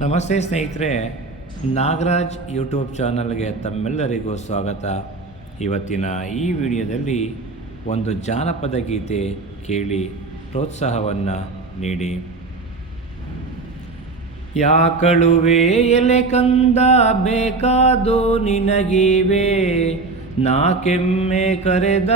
ನಮಸ್ತೆ ಸ್ನೇಹಿತರೆ, ನಾಗರಾಜ್ ಯೂಟ್ಯೂಬ್ ಚಾನಲ್ಗೆ ತಮ್ಮೆಲ್ಲರಿಗೂ ಸ್ವಾಗತ. ಇವತ್ತಿನ ಈ ವಿಡಿಯೋದಲ್ಲಿ ಒಂದು ಜಾನಪದ ಗೀತೆ ಕೇಳಿ ಪ್ರೋತ್ಸಾಹವನ್ನು ನೀಡಿ. ಯಾಕಳುವೆ ಎಲೆ ಕಂದ ಬೇಕಾದೋ ನಿನಗಿವೆ, ನಾ ಕೆಮ್ಮೆ ಕರೆದ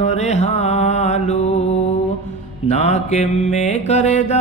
ನೊರೆ ಹಾಲು, ನಾ ಕೆಮ್ಮೆ ಕರೆದ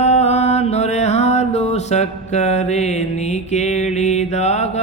ನೊರೆ ಹಾಲು ಸಕ್ಕರೆ ನೀ ಕೇಳಿದಾಗ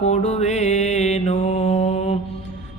ಕೊಡುವೇನೋ.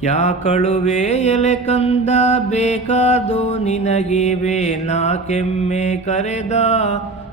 ಯಾಕಳುವೆ ಎಲೆ ಕಂದ ಬೇಕಾದೋ ನಿನಗಿವೆ, ನಾ ಕೆಮ್ಮೆ ಕರೆದ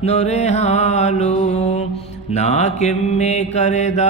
ನೊರೆ ಹಾಲು, ನಾ ಕೆಮ್ಮೆ ಕರೆದ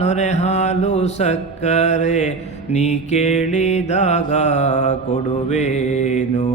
ನೊರೆ ಹಾಲು ಸಕ್ಕರೆ ನೀ ಕೇಳಿದಾಗ ಕೊಡುವೇನು.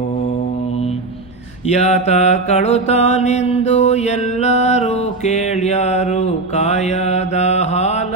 ಯಾತ ಕಳುತ್ತಾನೆಂದು ಎಲ್ಲರೂ ಕೇಳ್ಯಾರು, ಕಾಯದ ಹಾಲ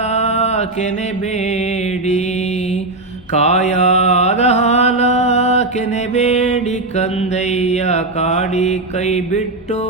ಕೆನೆಬೇಡಿ, ಕಾಯದ ಹಾಲ ಕೆನೆಬೇಡಿ ಕಂದಯ್ಯ, ಕಾಡಿ ಕೈ ಬಿಟ್ಟು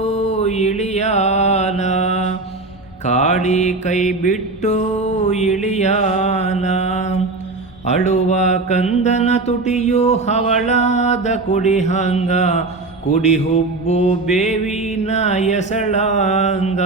ಇಳಿಯಾನ, ಕಾಡಿ ಕೈ ಬಿಟ್ಟು ಇಳಿಯಾನ. ಅಳುವ ಕಂದನ ತುಟಿಯು ಹವಳಾದ ಕುಡಿ ಹಂಗ, ಕುಡಿ ಹುಬ್ಬು ಬೇವಿನ ಎಸಳಾಂಗ,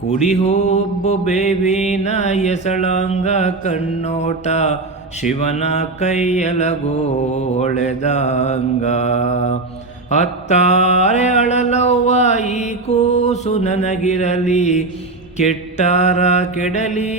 ಕುಡಿ ಹುಬ್ಬು ಬೇವಿನ ಎಸಳಾಂಗ. ಕಣ್ಣೋಟ ಶಿವನ ಕೈಯಲಗೋ ಹೊಳೆದಂಗ, ಹತ್ತಾರೆ ಅಳಲವ್ವ ಈ ಕೂಸು ನನಗಿರಲಿ, ಕೆಟ್ಟಾರ ಕೆಡಲಿ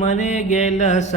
ಮನೆಗೆಲಸ,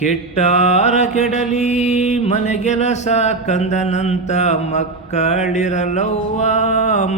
ಕೆಟ್ಟಾರ ಕೆಡಲಿ ಮನೆಗೆಲಸ. ಕಂದನಂತ ಮಕ್ಕಳಿರಲವ್ವ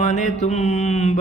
ಮನೆ ತುಂಬ.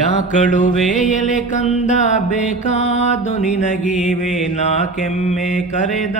ಯಾಕಳುವೆ ಎಲೆ ಕಂದ ಬೇಕಾದು ನಿನಗಿವೆ, ನಾ ಕೆಮ್ಮೆ ಕರೆದ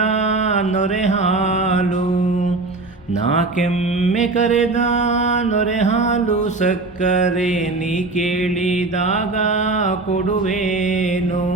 ನೊರೆ ಹಾಲು, ನಾ ಕೆಮ್ಮೆ ಕರೆದ ನೊರೆ ಹಾಲು ಸಕ್ಕರೆ ನೀ ಕೇಳಿದಾಗ ಕೊಡುವೇನು.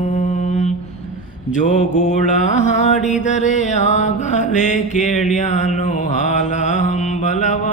ಜೋಗುಳ ಹಾಡಿದರೆ ಆಗಲೇ ಕೇಳ್ಯಾನು, ಹಾಲ ಹಂಬಲವ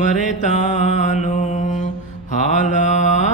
ಮರೆತಾನು, ಹಾಲ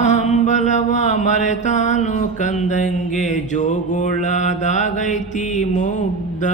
ಹಂಬಲವ ಮರೆತಾನು. ಕಂದಂಗೆ ಜೋಗುಳದಾಗೈತಿ ಮುಗ್ಧ,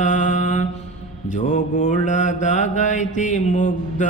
ಜೋಗುಳದಾಗೈತಿ ಮುಗ್ಧ.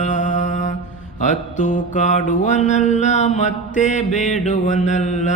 ಹತ್ತು ಕಾಡುವನಲ್ಲ ಮತ್ತೆ ಬೇಡುವನಲ್ಲ,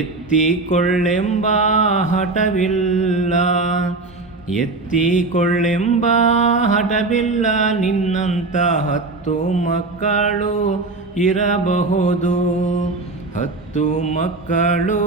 ಎತ್ತಿಕೊಳ್ಳೆಂಬ ಹಠವಿಲ್ಲ, ಎತ್ತಿಕೊಳ್ಳೆಂಬ ಹಠವಿಲ್ಲ. ನಿನ್ನಂತ 10 ಮಕ್ಕಳು ಇರಬಹುದು, 10 ಮಕ್ಕಳು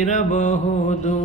ಇರಬಹುದು.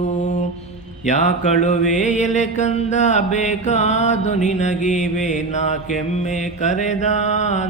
ಯಾಕಳುವೆ ಎಲೆ ಕಂದ ಬೇಕಾದು ನಿನಗಿವೆ, ನಾ ಕೆಮ್ಮೆ ಕರೆದ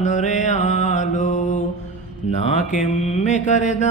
ನೊರೆ ಹಾಲು, ನಾ ಕೆಮ್ಮೆ ಕರೆದ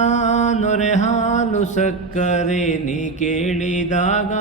ನೊರೆ ಹಾಲು ಸಕ್ಕರೆ ನೀ ಕೇಳಿದಾಗ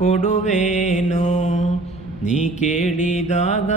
ಕೊಡುವೇನು, ನೀ ಕೇಳಿದಾಗ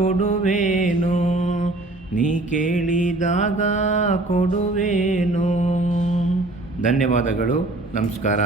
ಕೊಡುವೇನು, ನೀ ಕೇಳಿದಾಗ ಕೊಡುವೇನು. ಧನ್ಯವಾದಗಳು. ನಮಸ್ಕಾರ.